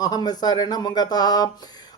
अहम शरणं गतः।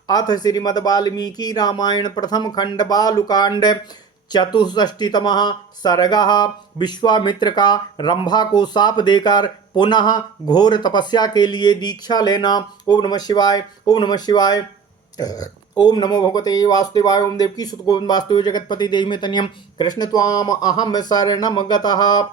अथ श्रीमद् वाल्मीकि रामायण प्रथम खंड बालुकांड 64तमः सर्गः। विश्वामित्र का रंभा को शाप देकर पुनः घोर तपस्या के लिए दीक्षा लेना। ओम नमः शिवाय। ओम नमः शिवाय। ओम नमो भगवते वासुदेवाय। ओम देवकी सुत गोविंद वासुदेव जगतपति देहि तनियम कृष्ण त्वाम अहम शरणं गतः।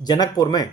जनकपुर में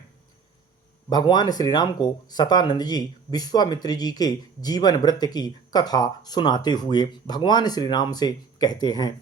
भगवान श्री राम को सतानंद जी विश्वामित्र जी के जीवन वृत्त की कथा सुनाते हुए भगवान श्री राम से कहते हैं,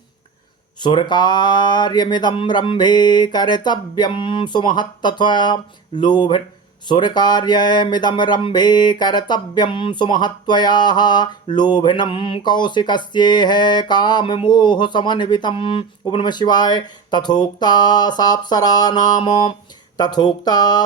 सुरकार्यमिदं रंभे कर्तव्यं सुमहत्तथा लोभ सुरकार्यमिदं रंभे कर्तव्यं सुमहत्वयाः लोभनं कौशिकस्येह काममोह समन्वितम्। ओम नमः शिवाय। तथोक्ता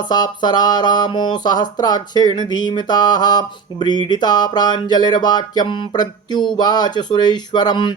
साप्सरा रामो सहस्राक्षेण धीमिताः व्रीडिता प्राञ्जलिर्वाक्यं प्रत्युवाच सुरेश्वरम्।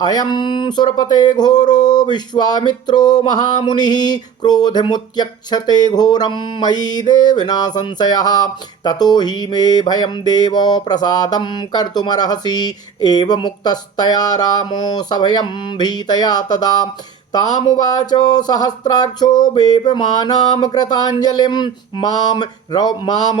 अयं सुरपते घोरो विश्वामित्रो महामुनिः क्रोधमुत्यक्षते घोरं मयि देविना संशयः ततो हि मे भयं देव प्रसादं कर्तुमर्हसि एव मुक्तस्तया रामो सभयं भीतया तदा। तामुवाच सहस्राक्षो वेपमानां कृताञ्जलिं मां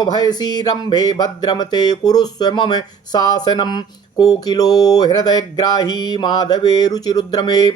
भयसि रम्भे भद्रं ते कुरुष्व मम शासनं कोकिलो हृदयग्राही माधवे रुचिरुद्रमे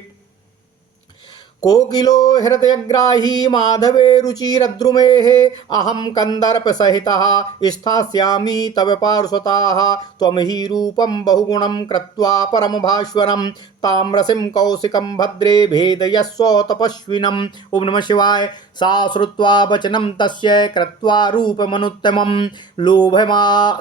कोकिलो हृदयग्राही माधवे रुचिरद्रुमेः अहं कंदर्प सहितः स्थास्यामि तव पार्श्वतः त्वं हि रूपं बहुगुणं कृत्वा परमभास्वरं ताम्रसिं कौशिकं भद्रे भेदयस्व तपस्विनम्। ओम नमः शिवाय। सा श्रुत्वा वचनं तस्य कृत्वा रूपमनुत्तमं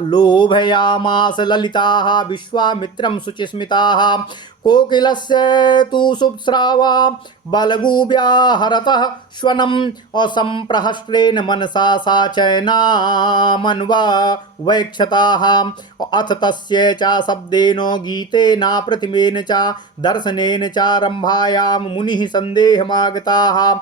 लोभयामास ललिताः विश्वामित्रं शुचिस्मिताः। कोकिलस्य तु शुभस्रावा बलगुव्याहरतः श्वनम् असंप्रहस्त्रेण मनसा सा चैनामन्वा वैक्षताः। अथ तस्य च शब्देन गीतेन प्रतिमेन च दर्शनेन च रम्भायां मुनिः सन्देहमागताः।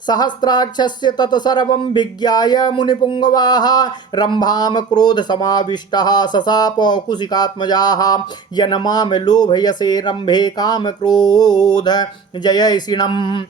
सहस्राक्षस्य तत्सर्वं विज्ञाय मुनिपुङ्गवाः रम्भां क्रोधसमाविष्टः सशाप कुशिकात्मजाः यन्मां लोभयसे रम्भे काम क्रोध जयैषिणम्।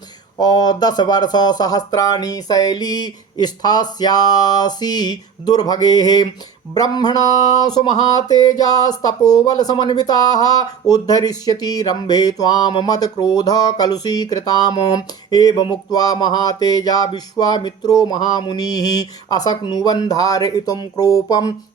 10 वर्ष सहस्राणि शैली स्थास्यासि दुर्भगेः ब्रह्मणा सुमहातेजास्तपोबल समन्विताः उद्धरिष्यति रम्भे त्वां मद क्रोध कलुषीकृताम्। एवमुक्त्वा महातेजा विश्वामित्रो महामुनिः अशक्नुवन् धारयितुं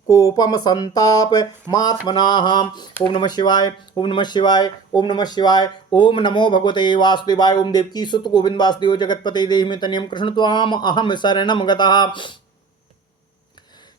कोपम संताप मात्मनाः। ओम नमः शिवाय। ओम नमः शिवाय। ओम नमः शिवाय। ओम नमो भगवते वासुदेवाय। ओम देवकी सुत गोविंद वासुदेव जगतपते देहि तनियं कृष्ण त्वाम अहम शरणं गतः।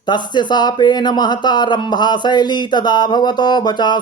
तस्य शापेन महता रम्भा शैली तदा भवत बचा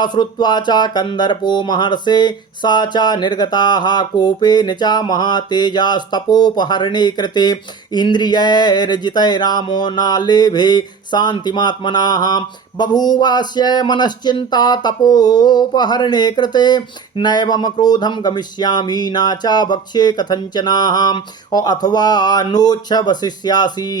श्रुत्वा च कंदर्पो महर्षे सा च निर्गताः कोपेन च महातेजास्तपोपहरणे कृते इन्द्रियैर्जितै रामो नालेभे शान्तिमात्मनाः बभूवास्य मनश्चिन्ता तपोपहरणे कृते नैवं क्रोधं गमिष्यामि न च वक्ष्ये कथञ्चनाः अथवा नोच्छवसिष्यासि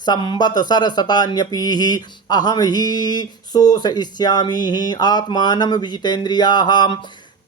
संवत्सरशतान्यपि अहम हि शोषयिष्यामि आत्मानं विजितेन्द्रियाः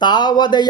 तावदयावद्धि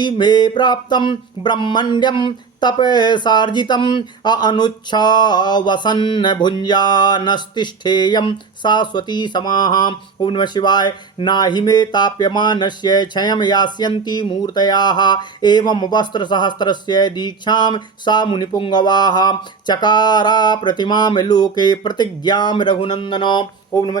मे प्राप्तं ब्रह्मण्यं तपसार्जितम् अनुच्छावसन् भुञ्जानस्तिष्ठेयं शाश्वती समाः। ओम नमः शिवाय। नाहि मे ताप्यमानस्य क्षयं यास्यन्ति मूर्तयाः एवं वस्त्रसहस्रस्य दीक्षां सा मुनिपुङ्गवाः चकारा प्रतिमां लोके प्रतिज्ञां रघुनन्दन। ओम नमः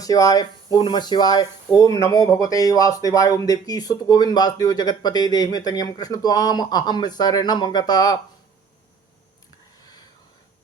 शिवाय। ओम नमः शिवाय। ओम नमो भगवते वासुदेवाय। ओम देवकी सुत गोविंद वासुदेव जगतपते देहि तनियं कृष्ण त्वाम अहम शरणं गतः।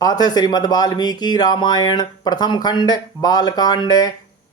अथ श्रीमद् वाल्मीकि रामायण प्रथम खंड बालकांड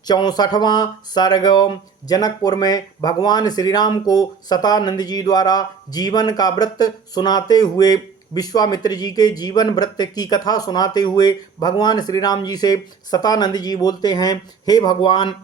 64वां सर्ग। जनकपुर में भगवान श्री राम को सतानंद जी द्वारा जीवन का वृत्त सुनाते हुए विश्वामित्र जी के जीवन वृत्त की कथा सुनाते हुए भगवान श्री राम जी से सतानंद जी बोलते हैं, हे भगवान,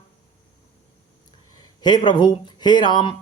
हे प्रभु, हे राम।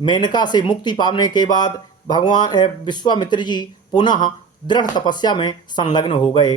मेनका से मुक्ति पाने के बाद भगवान विश्वामित्र जी पुनः दृढ़ तपस्या में संलग्न हो गए।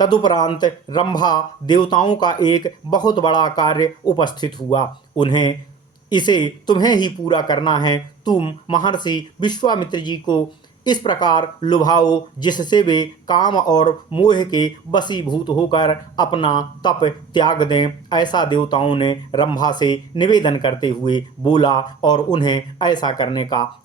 तदुपरांत रंभा देवताओं का एक बहुत बड़ा कार्य उपस्थित हुआ। उन्हें इसे तुम्हें ही पूरा करना है। तुम महर्षि विश्वामित्र जी को इस प्रकार लुभाओ जिससे वे काम और मोह के वशीभूत होकर अपना तप त्याग दें। ऐसा देवताओं ने रंभा से निवेदन करते हुए बोला और उन्हें ऐसा करने का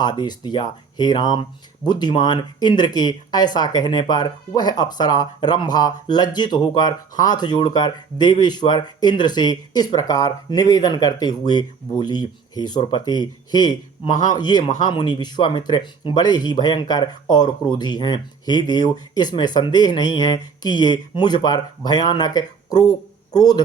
आदेश दिया। हे राम, बुद्धिमान इंद्र के ऐसा कहने पर वह अप्सरा रंभा लज्जित होकर हाथ जोड़कर देवेश्वर इंद्र से इस प्रकार निवेदन करते हुए बोली। हे सुरपते, ये महामुनि विश्वामित्र बड़े ही भयंकर और क्रोधी हैं। हे देव, इसमें संदेह नहीं है कि ये मुझ पर भयानक क्रोध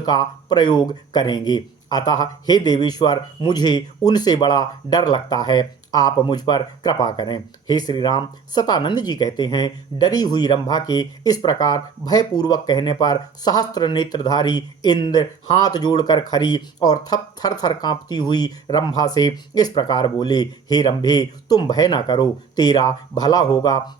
का प्रयोग करेंगे। अतः हे देवेश्वर, मुझे उनसे बड़ा डर लगता है। आप मुझ पर कृपा करें। हे श्री राम, सतानंद जी कहते हैं, डरी हुई रंभा के इस प्रकार भयपूर्वक कहने पर सहस्त्र नेत्रधारी इंद्र हाथ जोड़कर खड़ी और थर थर कांपती हुई रंभा से इस प्रकार बोले। हे रंभे, तुम भय न करो, तेरा भला होगा।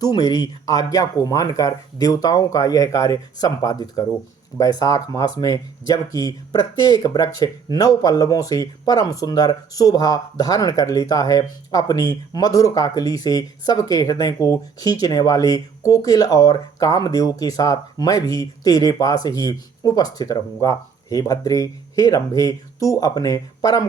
तू मेरी आज्ञा को मानकर देवताओं का यह कार्य संपादित करो। वैशाख मास में जबकि प्रत्येक वृक्ष नव पल्लवों से परम सुंदर शोभा धारण कर लेता है, अपनी मधुर काकली से सबके हृदय को खींचने वाले कोकिल और कामदेव के साथ मैं भी तेरे पास ही उपस्थित रहूंगा। हे भद्रे, हे रंभे, तू अपने परम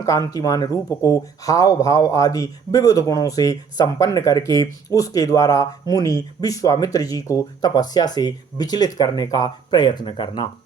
कांतिमान रूप को हाव भाव आदि विविध गुणों से संपन्न करके उसके द्वारा मुनि विश्वामित्र जी को तपस्या से विचलित करने का प्रयत्न करना।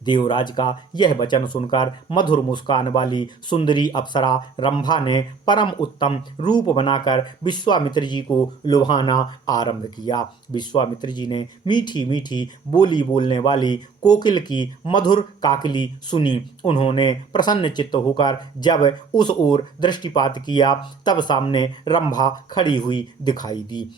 देवराज का यह वचन सुनकर मधुर मुस्कान वाली सुंदरी अप्सरा रंभा ने परम उत्तम रूप बनाकर विश्वामित्र जी को लुभाना आरंभ किया। विश्वामित्र जी ने मीठी मीठी बोली बोलने वाली कोकिल की मधुर काकली सुनी। उन्होंने प्रसन्न चित्त होकर जब उस ओर दृष्टिपात किया तब सामने रंभा खड़ी हुई दिखाई दी।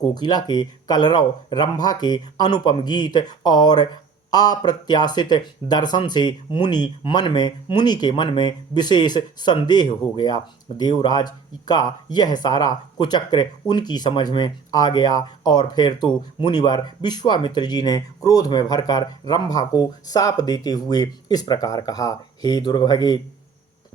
कोकिला के कलरव, रंभा के अनुपम गीत और अप्रत्याशित दर्शन से मुनि के मन में विशेष संदेह हो गया। देवराज का यह सारा कुचक्र उनकी समझ में आ गया और फिर तो मुनिवर विश्वामित्र जी ने क्रोध में भरकर रंभा को शाप देते हुए इस प्रकार कहा। हे दुर्भगे,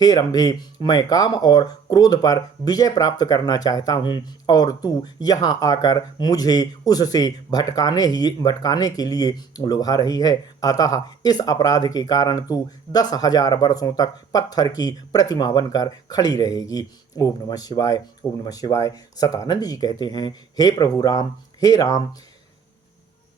हे रंभे, मैं काम और क्रोध पर विजय प्राप्त करना चाहता हूँ और तू यहाँ आकर मुझे उससे भटकाने के लिए लुभा रही है। अतः इस अपराध के कारण तू 10,000 वर्षों तक पत्थर की प्रतिमा बनकर खड़ी रहेगी। ओम नमः शिवाय, ओम नमः शिवाय। सतानंद जी कहते हैं, हे प्रभु राम, हे राम,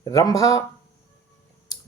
रंभा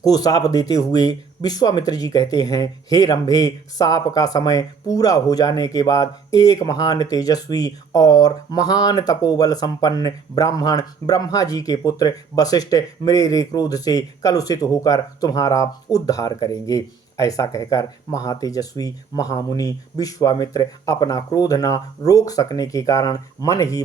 को शाप देते हुए विश्वामित्र जी कहते हैं, हे रंभे, शाप का समय पूरा हो जाने के बाद एक महान तेजस्वी और महान तपोबल संपन्न ब्राह्मण ब्रह्मा जी के पुत्र वशिष्ठ मेरे क्रोध से कलुषित होकर तुम्हारा उद्धार करेंगे। ऐसा कहकर महातेजस्वी महामुनि विश्वामित्र अपना क्रोध न रोक सकने के कारण मन ही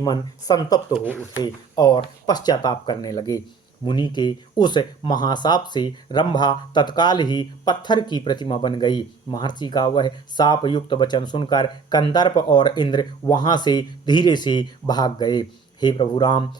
मन संतप्त हो उठे और पश्चाताप करने लगे। मुनि के उस महासाप से रंभा तत्काल ही पत्थर की प्रतिमा बन गई। महर्षि का वह साप युक्त वचन सुनकर कंदर्प और इंद्र वहां से धीरे से भाग गए। हे प्रभु राम,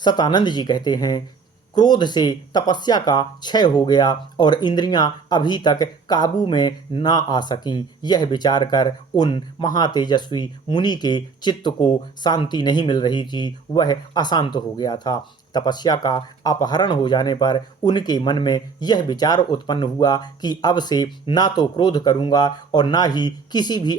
सतानंद जी कहते हैं, क्रोध से तपस्या का क्षय हो गया और इंद्रियां अभी तक काबू में ना आ सकीं। यह विचार कर उन महातेजस्वी मुनि के चित्त को शांति नहीं मिल रही थी, वह अशांत हो गया था। तपस्या का अपहरण हो जाने पर उनके मन में यह विचार उत्पन्न हुआ कि अब से ना तो क्रोध करूंगा और ना ही किसी भी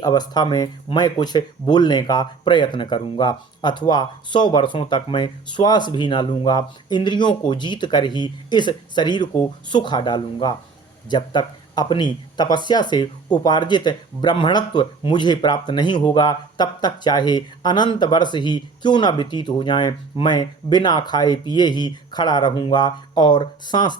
अवस्था में मैं कुछ बोलने का प्रयत्न करूंगा अथवा 100 वर्षों तक मैं श्वास भी ना लूंगा। इंद्रियों को जीत कर ही इस शरीर को सुखा डालूंगा। जब तक अपनी तपस्या से उपार्जित ब्राह्मणत्व मुझे प्राप्त नहीं होगा तब तक चाहे अनंत वर्ष ही क्यों न व्यतीत हो जाएं, मैं बिना खाए पिए ही खड़ा रहूंगा और सांस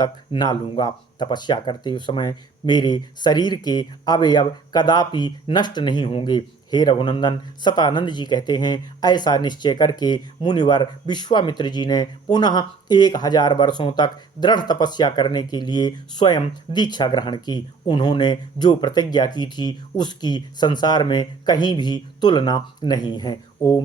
तक ना लूंगा। तपस्या करते समय मेरे शरीर के अवयव कदापि नष्ट नहीं होंगे। हे रघुनंदन, सतानंद जी कहते हैं, ऐसा निश्चय करके मुनिवर विश्वामित्र जी ने पुनः 1000 वर्षों तक दृढ़ तपस्या करने के लिए स्वयं दीक्षा ग्रहण की। उन्होंने जो प्रतिज्ञा की थी उसकी संसार में कहीं भी तुलना नहीं है। ओम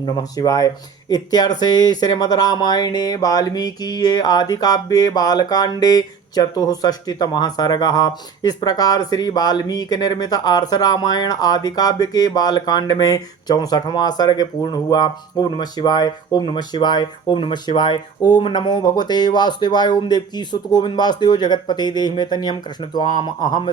नमः शिवाय। इत्यर्थे श्रीमद् रामायणे वाल्मीकिये आदि काव्ये बालकांडे चतुष्षष्टितमः सर्गः। इस प्रकार श्री वाल्मीकि निर्मित आर्ष रामायण आदि काव्य के बालकांड में 64वां सर्ग पूर्ण हुआ। ओम नमः शिवाय। ओम नमः शिवाय। ओम नमः शिवाय। ओम नमो भगवते वासुदेवाय। ओम देवकी सुत गोविंद वासुदेव जगतपते देहि में तनियम कृष्ण त्वाम अहम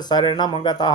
शरणम गतः।